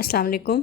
अस्सलाम वालेकुम।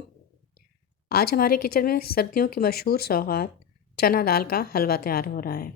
आज हमारे किचन में सर्दियों की मशहूर सौगात चना दाल का हलवा तैयार हो रहा है।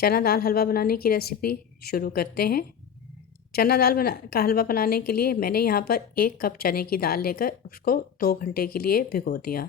चना दाल हलवा बनाने की रेसिपी शुरू करते हैं। चना दाल का हलवा बनाने के लिए मैंने यहाँ पर 1 कप चने की दाल लेकर उसको 2 घंटे के लिए भिगो दिया।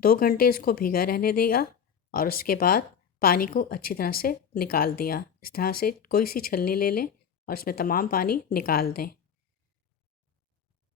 2 घंटे इसको भीगा रहने देगा और उसके बाद पानी को अच्छी तरह से निकाल दिया। इस तरह से कोई सी छलनी ले लें और इसमें तमाम पानी निकाल दें।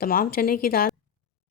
तमाम चने की दाल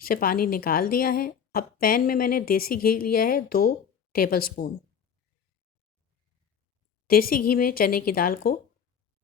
से पानी निकाल दिया है। अब पैन में मैंने देसी घी लिया है 2 टेबलस्पून। देसी घी में चने की दाल को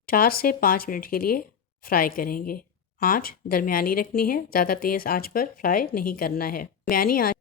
4 से 5 मिनट के लिए फ्राई करेंगे। आंच दरमियानी रखनी है, ज़्यादा तेज़ आंच पर फ्राई नहीं करना है। दरमियानी आंच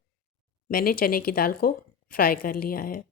मैंने चने की दाल को फ्राई कर लिया है।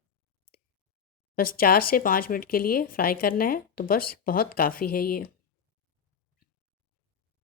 बस 4 से 5 मिनट के लिए फ्राई करना है, तो बस बहुत काफ़ी है ये।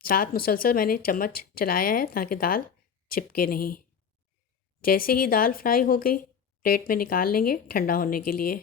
साथ मुसलसल मैंने चम्मच चलाया है ताकि दाल चिपके नहीं। जैसे ही दाल फ्राई हो गई प्लेट में निकाल लेंगे ठंडा होने के लिए।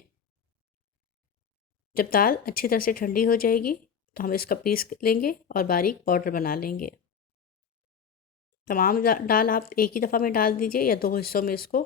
जब दाल अच्छी तरह से ठंडी हो जाएगी तो हम इसका पीस लेंगे और बारीक पाउडर बना लेंगे। तमाम दाल आप एक ही दफ़ा में डाल दीजिए या 2 हिस्सों में इसको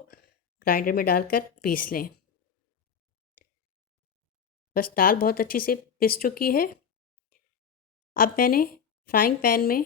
ग्राइंडर में डालकर पीस लें। बस दाल बहुत अच्छी से पिस चुकी है। अब मैंने फ्राइंग पैन में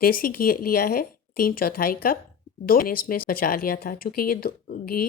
देसी घी लिया है 3/4 कप। 2 मैंने इसमें बचा लिया था, चूँकि ये घी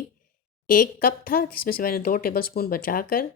1 कप था जिसमें से मैंने 2 टेबलस्पून बचा कर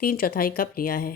3/4 कप लिया है।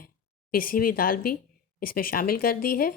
पिसी हुई दाल भी इसमें शामिल कर दी है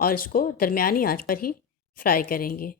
और इसको दरमियानी आंच पर ही फ्राई करेंगे।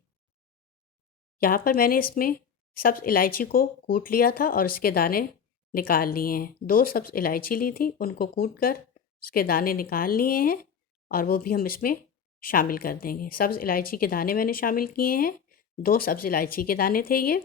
यहाँ पर मैंने इसमें सब्ज़ इलायची को कूट लिया था और उसके दाने निकाल लिए हैं। 2 सब्ज़ इलायची ली थी, उनको कूट कर उसके दाने निकाल लिए हैं और वो भी हम इसमें शामिल कर देंगे। सब्ज़ इलायची के दाने मैंने शामिल किए हैं। 2 सब्ज़ इलायची के दाने थे ये।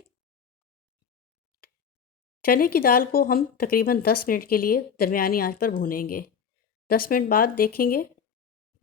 चने की दाल को हम तकरीबन 10 मिनट के लिए दरमियानी आंच पर भूनेंगे। 10 मिनट बाद देखेंगे।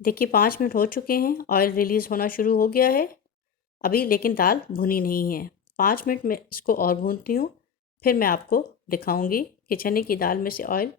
देखिए 5 मिनट हो चुके हैं, ऑयल रिलीज़ होना शुरू हो गया है। अभी लेकिन दाल भुनी नहीं है। 5 मिनट में इसको और भूनती हूँ, फिर मैं आपको दिखाऊंगी कि चने की दाल में से ऑयल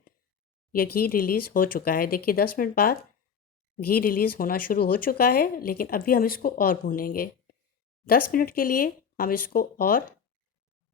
या घी रिलीज़ हो चुका है। देखिए 10 मिनट बाद घी रिलीज़ होना शुरू हो चुका है, लेकिन अभी हम इसको और भूनेंगे। 10 मिनट के लिए हम इसको और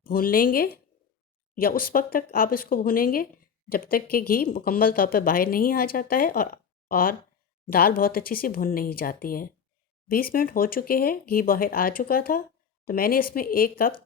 भून लेंगे या उस वक्त तक आप इसको भूनेंगे जब तक कि घी मुकम्मल तौर पर बाहर नहीं आ जाता है और दाल बहुत अच्छी सी भुन नहीं जाती है। 20 मिनट हो चुके हैं, घी बाहर आ चुका था, तो मैंने इसमें 1 कप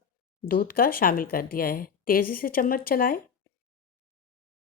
दूध का शामिल कर दिया है। तेज़ी से चम्मच चलाएं,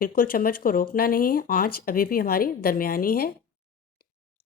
बिल्कुल चम्मच को रोकना नहीं है। आंच अभी भी हमारी दरमियानी है।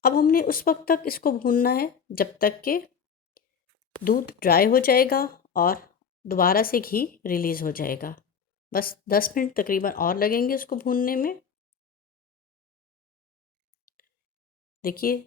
अब हमने उस वक्त तक इसको भूनना है जब तक कि दूध ड्राई हो जाएगा और दोबारा से घी रिलीज़ हो जाएगा। बस 10 मिनट तकरीबन और लगेंगे इसको भूनने में। देखिए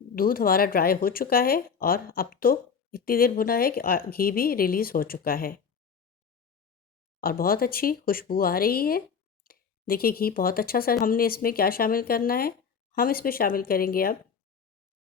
दूध हमारा ड्राई हो चुका है और अब तो इतनी देर भुना है कि घी भी रिलीज़ हो चुका है और बहुत अच्छी खुशबू आ रही है। देखिए घी बहुत अच्छा सा। हमने इसमें क्या शामिल करना है, हम इसमें शामिल करेंगे अब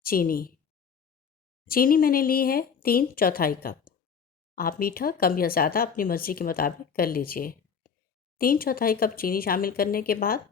चीनी। चीनी मैंने ली है 3/4 कप। आप मीठा कम या ज़्यादा अपनी मर्ज़ी के मुताबिक कर लीजिए। 3/4 कप चीनी शामिल करने के बाद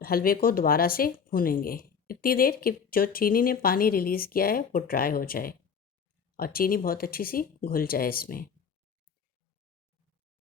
हलवे को दोबारा से भूनेंगे इतनी देर कि जो चीनी ने पानी रिलीज़ किया है वो ड्राई हो जाए और चीनी बहुत अच्छी सी घुल जाए इसमें।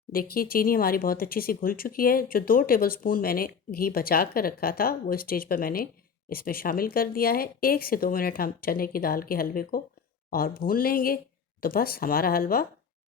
देखिए चीनी हमारी बहुत अच्छी सी घुल चुकी है। जो 2 टेबलस्पून मैंने घी बचा कर रखा था वो स्टेज पर मैंने इसमें शामिल कर दिया है। 1 से 2 मिनट हम चने की दाल के हलवे को और भून लेंगे तो बस हमारा हलवा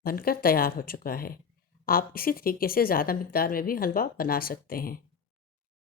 बनकर तैयार हो चुका है। आप इसी तरीके से ज़्यादा मिकदार में भी हलवा बना सकते हैं।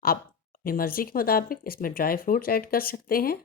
आप अपनी मर्ज़ी के मुताबिक इसमें ड्राई फ्रूट्स ऐड कर सकते हैं।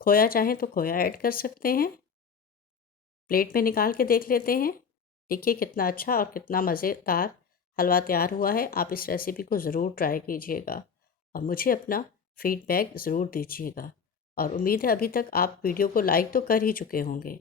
खोया चाहें तो खोया ऐड कर सकते हैं। प्लेट में निकाल के देख लेते हैं। देखिए कितना अच्छा और कितना मज़ेदार हलवा तैयार हुआ है। आप इस रेसिपी को ज़रूर ट्राई कीजिएगा और मुझे अपना फ़ीडबैक ज़रूर दीजिएगा। और उम्मीद है अभी तक आप वीडियो को लाइक तो कर ही चुके होंगे।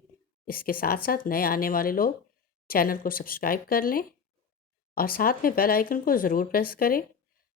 इसके साथ साथ नए आने वाले लोग चैनल को सब्सक्राइब कर लें और साथ में बेल आइकन को ज़रूर प्रेस करें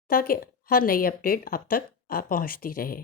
ताकि हर नई अपडेट आप तक पहुंचती रहे।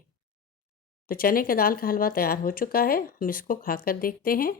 तो चने के दाल का हलवा तैयार हो चुका है। हम इसको खाकर देखते हैं।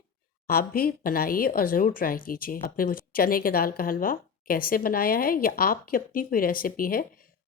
आप भी बनाइए और ज़रूर ट्राई कीजिए। आपने मुझे चने के दाल का हलवा कैसे बनाया है या आपकी अपनी कोई रेसिपी है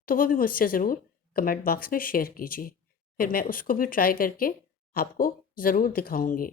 तो वो भी मुझसे ज़रूर कमेंट बॉक्स में शेयर कीजिए। फिर मैं उसको भी ट्राई करके आपको ज़रूर दिखाऊंगी।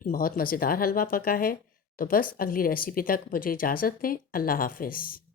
बहुत मज़ेदार हलवा पका है। तो बस अगली रेसिपी तक मुझे इजाज़त दें। अल्लाह हाफ़िज़।